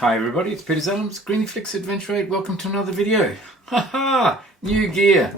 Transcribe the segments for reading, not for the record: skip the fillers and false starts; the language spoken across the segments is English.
Hi everybody, it's Peter's Arms, Griniflix Adventure 8. Welcome to another video. Haha, new gear.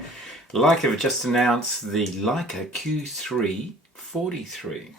Leica have just announced the Leica Q3 43.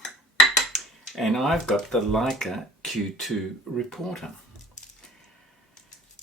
And I've got the Leica Q2 reporter.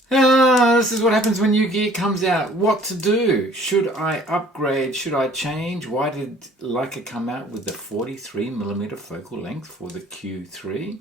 This is what happens when new gear comes out. What to do? Should I upgrade? Should I change? Why did Leica come out with the 43mm focal length for the Q3?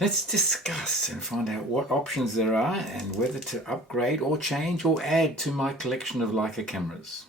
Let's discuss and find out what options there are and whether to upgrade or change or add to my collection of Leica cameras.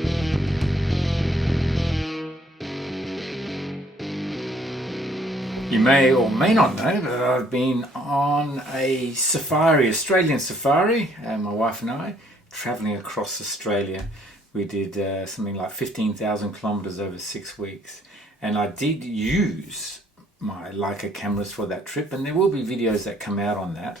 You may or may not know that I've been on a safari, Australian safari, my wife and I, travelling across Australia. We did something like 15,000 kilometers over 6 weeks, and I did use my Leica cameras for that trip, and there will be videos that come out on that.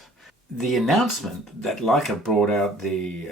The announcement that Leica brought out the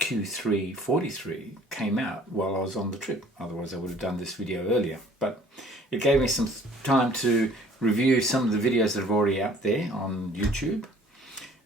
Q3 43 came out while I was on the trip. Otherwise I would have done this video earlier, but it gave me some time to review some of the videos that are already out there on YouTube,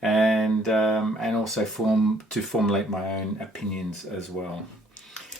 and also formulate my own opinions as well.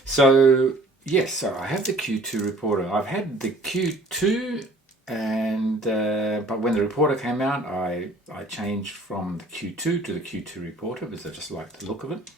So yes, so I have the Q2 reporter. I've had the Q2, and but when the reporter came out, I changed from the Q2 to the Q2 reporter because I just like the look of it.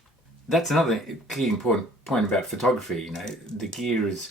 That's another key important point about photography. You know, the gear is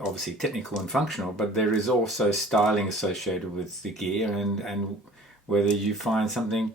obviously technical and functional, but there is also styling associated with the gear, and whether you find something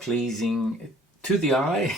pleasing to the eye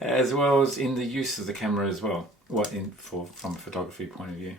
as well as in the use of the camera as well, from a photography point of view.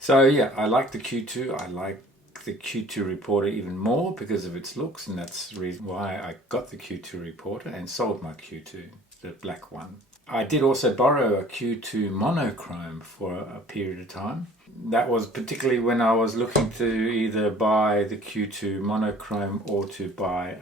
So yeah, I like the Q2. I like the Q2 reporter even more because of its looks, and that's the reason why I got the Q2 reporter and sold my Q2, the black one. I did also borrow a Q2 monochrome for a period of time. That was particularly when I was looking to either buy the Q2 monochrome or to buy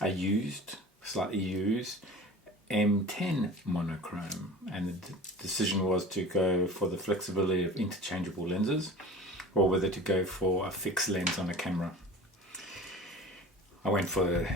a used, slightly used M10 monochrome, and the decision was to go for the flexibility of interchangeable lenses or whether to go for a fixed lens on a camera. I went for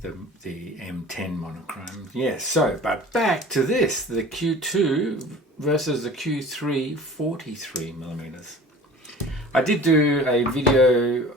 the M10 monochrome. Yes, so but back to this, the Q2 versus the Q3 43mm. I did do a video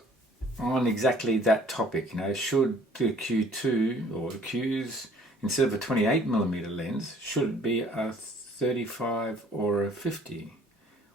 on exactly that topic. You know, should the Q2 or the Qs, instead of a 28mm lens, should it be a 35 or a 50?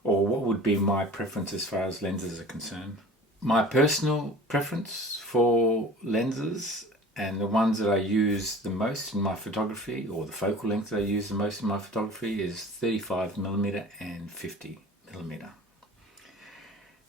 Or what would be my preference as far as lenses are concerned? My personal preference for lenses, and the ones that I use the most in my photography, or the focal length that I use the most in my photography, is 35mm and 50mm.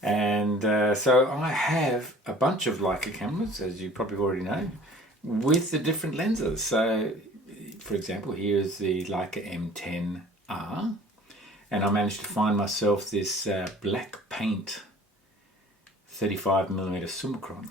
And so I have a bunch of Leica cameras, as you probably already know, with the different lenses. So, for example, here's the Leica M10R, and I managed to find myself this black paint 35mm Summicron,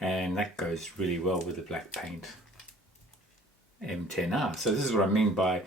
and that goes really well with the black paint M10R. So this is what I mean by,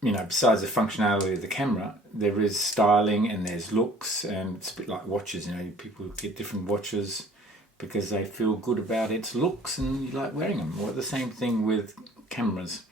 you know, besides the functionality of the camera, there is styling and there's looks, and it's a bit like watches. You know, people get different watches because they feel good about its looks and you like wearing them. Or the same thing with cameras,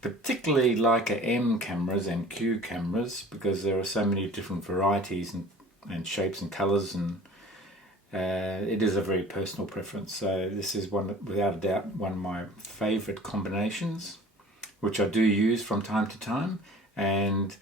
particularly Leica M cameras and Q cameras, because there are so many different varieties and shapes and colors, and it is a very personal preference. So this is without a doubt one of my favorite combinations, which I do use from time to time. And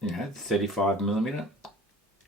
you know, 35mm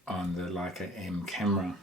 on the Leica M camera.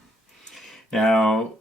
Now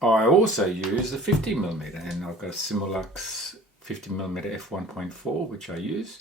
I also use the 50mm, and I've got a Simulux 50mm f1.4 which I use,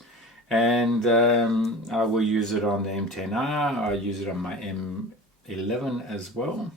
and I will use it on the M10R. I use it on my M11 as well.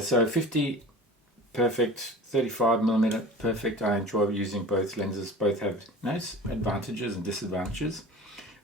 So 50 perfect, 35mm perfect. I enjoy using both lenses. Both have nice advantages and disadvantages,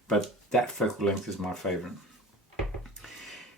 but that focal length is my favorite.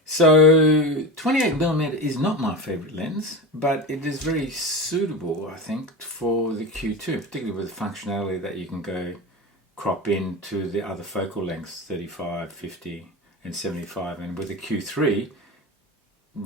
So 28mm is not my favorite lens, but it is very suitable, I think, for the Q2, particularly with the functionality that you can go crop into the other focal lengths, 35, 50 and 75, and with the Q3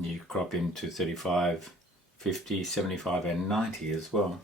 you crop into 35, 50, 75 and 90 as well.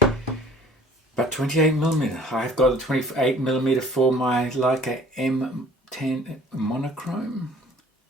But 28mm, I've got a 28mm for my Leica M10 monochrome,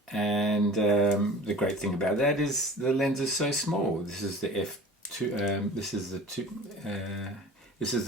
and the great thing about that is the lens is so small. This is the f2. This is the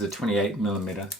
28mm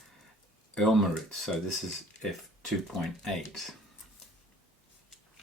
Elmerit, so this is f2.8.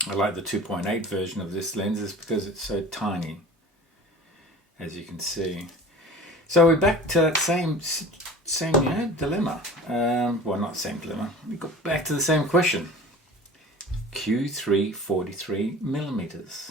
I like the 2.8 version of this lens is because it's so tiny, as you can see. So we're back to that same dilemma. Well, not same dilemma. We got back to the same question. Q3 43mm.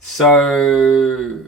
So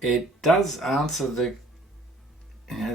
it does answer the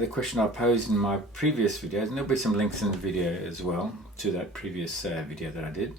question I posed in my previous videos, and there'll be some links in the video as well to that previous video that I did.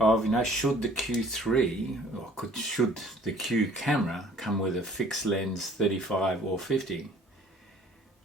Of should the Q3 or should the Q camera come with a fixed lens 35 or 50?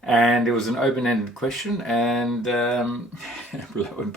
And it was an open-ended question, and lo and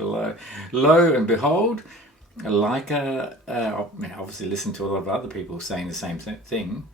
behold, Leica obviously listened to a lot of other people saying the same thing,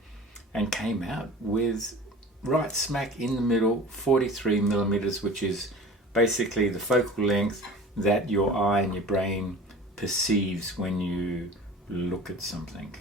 and came out with right smack in the middle 43mm, which is basically the focal length that your eye and your brain perceives when you look at something.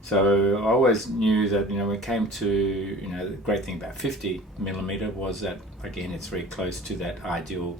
So I always knew that when it came to the great thing about 50mm was that again it's very close to that ideal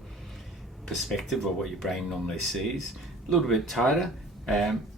perspective of what your brain normally sees. A little bit tighter,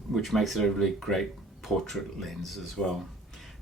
which makes it a really great portrait lens as well.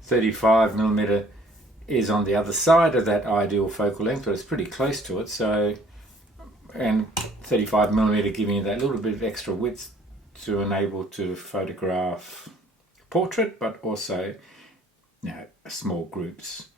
35mm is on the other side of that ideal focal length, but it's pretty close to it. So, and 35mm giving you that little bit of extra width to enable to photograph portrait, but also small groups.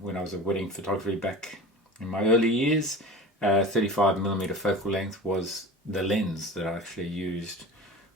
When I was at wedding photography back in my early years, 35mm focal length was the lens that I actually used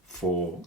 for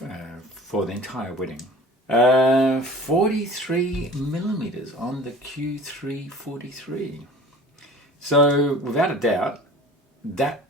the entire wedding. 43mm on the Q3 43. So without a doubt, that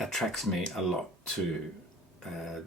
attracts me a lot to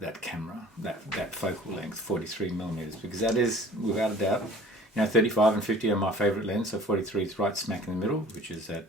that camera, that focal length 43mm, because that is without a doubt, 35 and 50 are my favorite lens, so 43 is right smack in the middle, which is that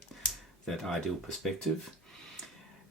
ideal perspective,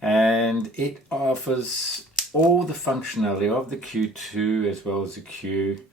and it offers all the functionality of the Q2 as well as the Q,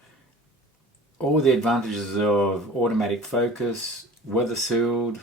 all the advantages of automatic focus, weather sealed,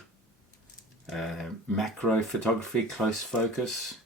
macro photography, close focus,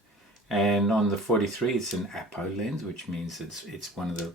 and on the 43 it's an Apo lens, which means it's one of the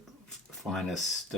finest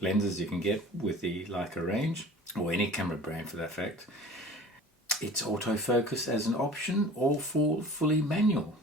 lenses you can get with the Leica range, or any camera brand for that fact. It's autofocus as an option, or fully manual,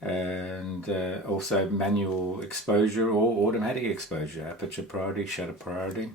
and also manual exposure or automatic exposure, aperture priority, shutter priority,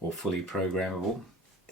or fully programmable.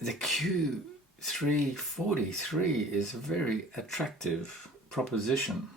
The Q343 is a very attractive proposition.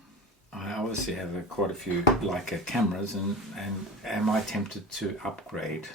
I obviously have quite a few Leica cameras, and am I tempted to upgrade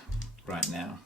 right now?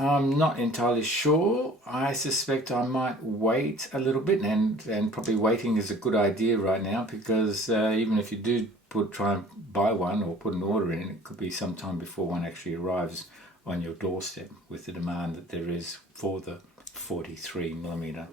I'm not entirely sure. I suspect I might wait a little bit, and probably waiting is a good idea right now, because even if you do try and buy one or put an order in, it could be some time before one actually arrives on your doorstep with the demand that there is for the 43mm.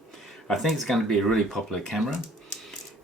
I think it's going to be a really popular camera,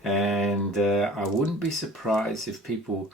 and I wouldn't be surprised if people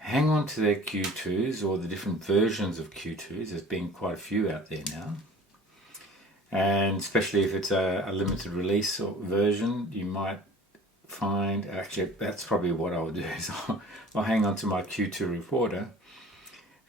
hang on to their Q2s or the different versions of Q2s. There's been quite a few out there now, and especially if it's a limited release or version, you might find, actually that's probably what I'll do, is I'll hang on to my Q2 reporter,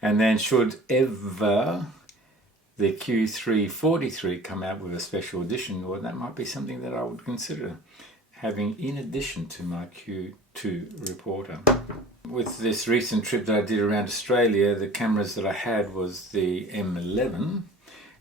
and then should ever the Q343 come out with a special edition, well, that might be something that I would consider having in addition to my Q2 reporter. With this recent trip that I did around Australia, the cameras that I had was the M11,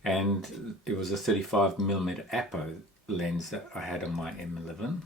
and it was a 35mm Apo lens that I had on my M11.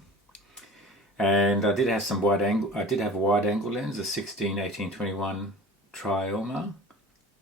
And I did have some wide angle. I did have a wide angle lens, a 16-18-21 Trioma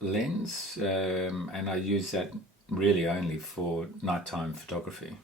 lens, and I used that really only for nighttime photography.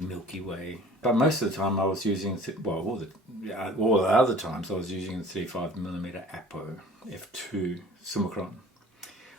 the Milky Way. But most of the time I was using, all the other times I was using the 35mm Apo f2 Summicron.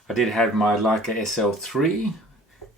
I did have my Leica SL3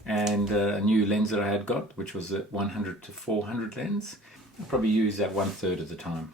and a new lens that I had got, which was a 100 to 400 lens. I probably used that 1/3 of the time.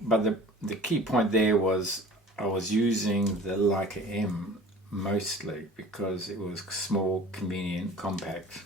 But the key point there was I was using the Leica M mostly because it was small, convenient, compact,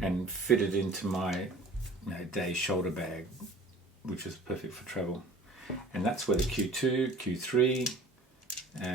and fitted into my day shoulder bag, which was perfect for travel. And that's where the Q2, Q3,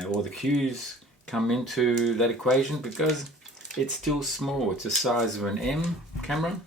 or the Qs come into that equation, because it's still small. It's the size of an M camera,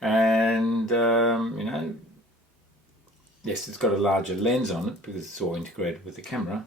and yes, it's got a larger lens on it because it's all integrated with the camera,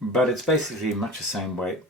but it's basically much the same weight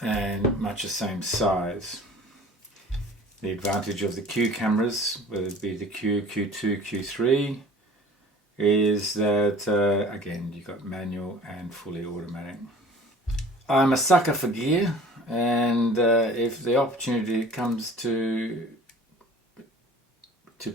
and much the same size. The advantage of the Q cameras, whether it be the Q, Q2, Q3, is that again, you've got manual and fully automatic. I'm a sucker for gear, and if the opportunity comes to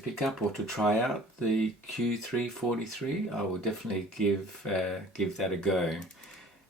pick up or to try out the Q3 43, I will definitely give that a go,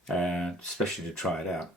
especially to try it out.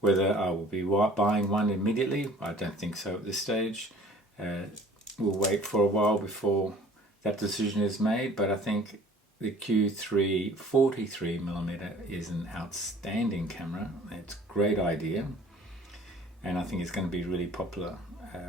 Whether I will be buying one immediately, I don't think so at this stage. We'll wait for a while before that decision is made, but I think the Q3 43mm is an outstanding camera. It's a great idea, and I think it's going to be really popular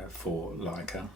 for Leica.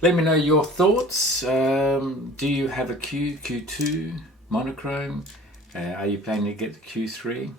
Let me know your thoughts. Do you have a Q2 monochrome? Are you planning to get the Q3?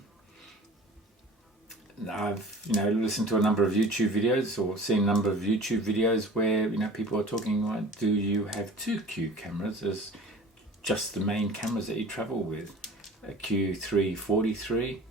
I've listened to a number of YouTube videos, or seen a number of YouTube videos where people are talking about, do you have two Q cameras as just the main cameras that you travel with, a Q3 43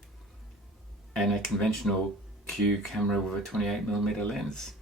and a conventional Q camera with a 28mm lens,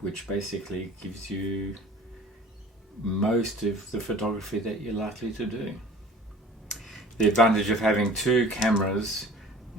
which basically gives you most of the photography that you're likely to do. The advantage of having two cameras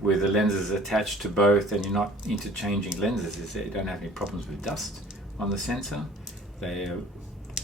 with the lenses attached to both, and you're not interchanging lenses, is that you don't have any problems with dust on the sensor.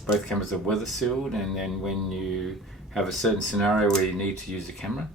Both cameras are weather sealed, and then when you have a certain scenario where you need to use the camera,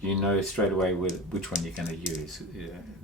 you know straight away which one you're going to use,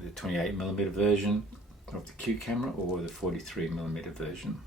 the 28mm version of the Q camera or the 43mm version.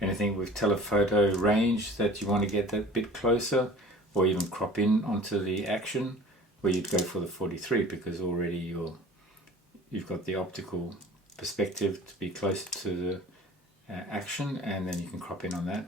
Anything with telephoto range that you want to get that bit closer, or even crop in onto the action, where you'd go for the 43, because already you've got the optical perspective to be closer to the action, and then you can crop in on that.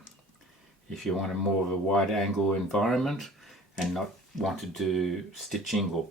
If you want a more of a wide angle environment and not want to do stitching or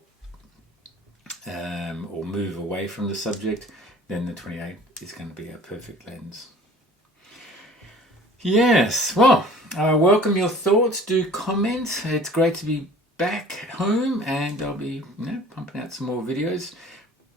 move away from the subject, then the 28 is going to be a perfect lens. Yes, well, I welcome your thoughts. Do comment. It's great to be back home, and I'll be pumping out some more videos,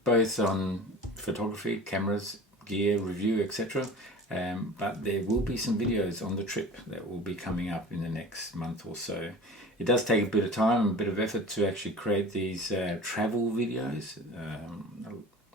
both on photography, cameras, gear, review, etc. But there will be some videos on the trip that will be coming up in the next month or so. It does take a bit of time and a bit of effort to actually create these travel videos,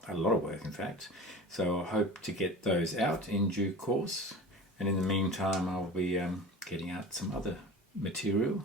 a lot of work in fact. So I hope to get those out in due course, and in the meantime I'll be getting out some other material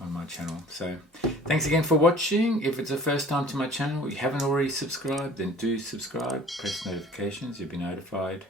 on my channel. So thanks again for watching. If it's the first time to my channel, you haven't already subscribed, then do subscribe, press notifications, you'll be notified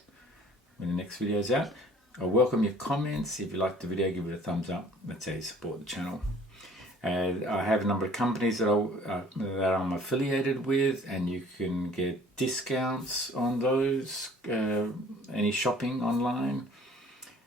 when the next video is out. I welcome your comments. If you like the video, give it a thumbs up. That's how you support the channel. I have a number of companies that I'm affiliated with, and you can get discounts on those, any shopping online,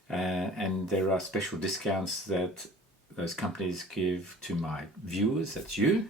and there are special discounts that those companies give to my viewers, that's you,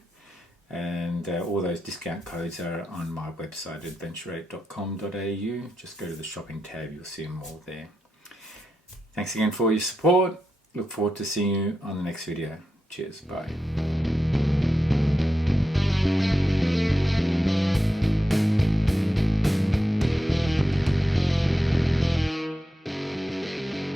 and all those discount codes are on my website adventure8.com.au. Just go to the shopping tab, you'll see them all there. Thanks again for your support. Look forward to seeing you on the next video. Cheers, bye.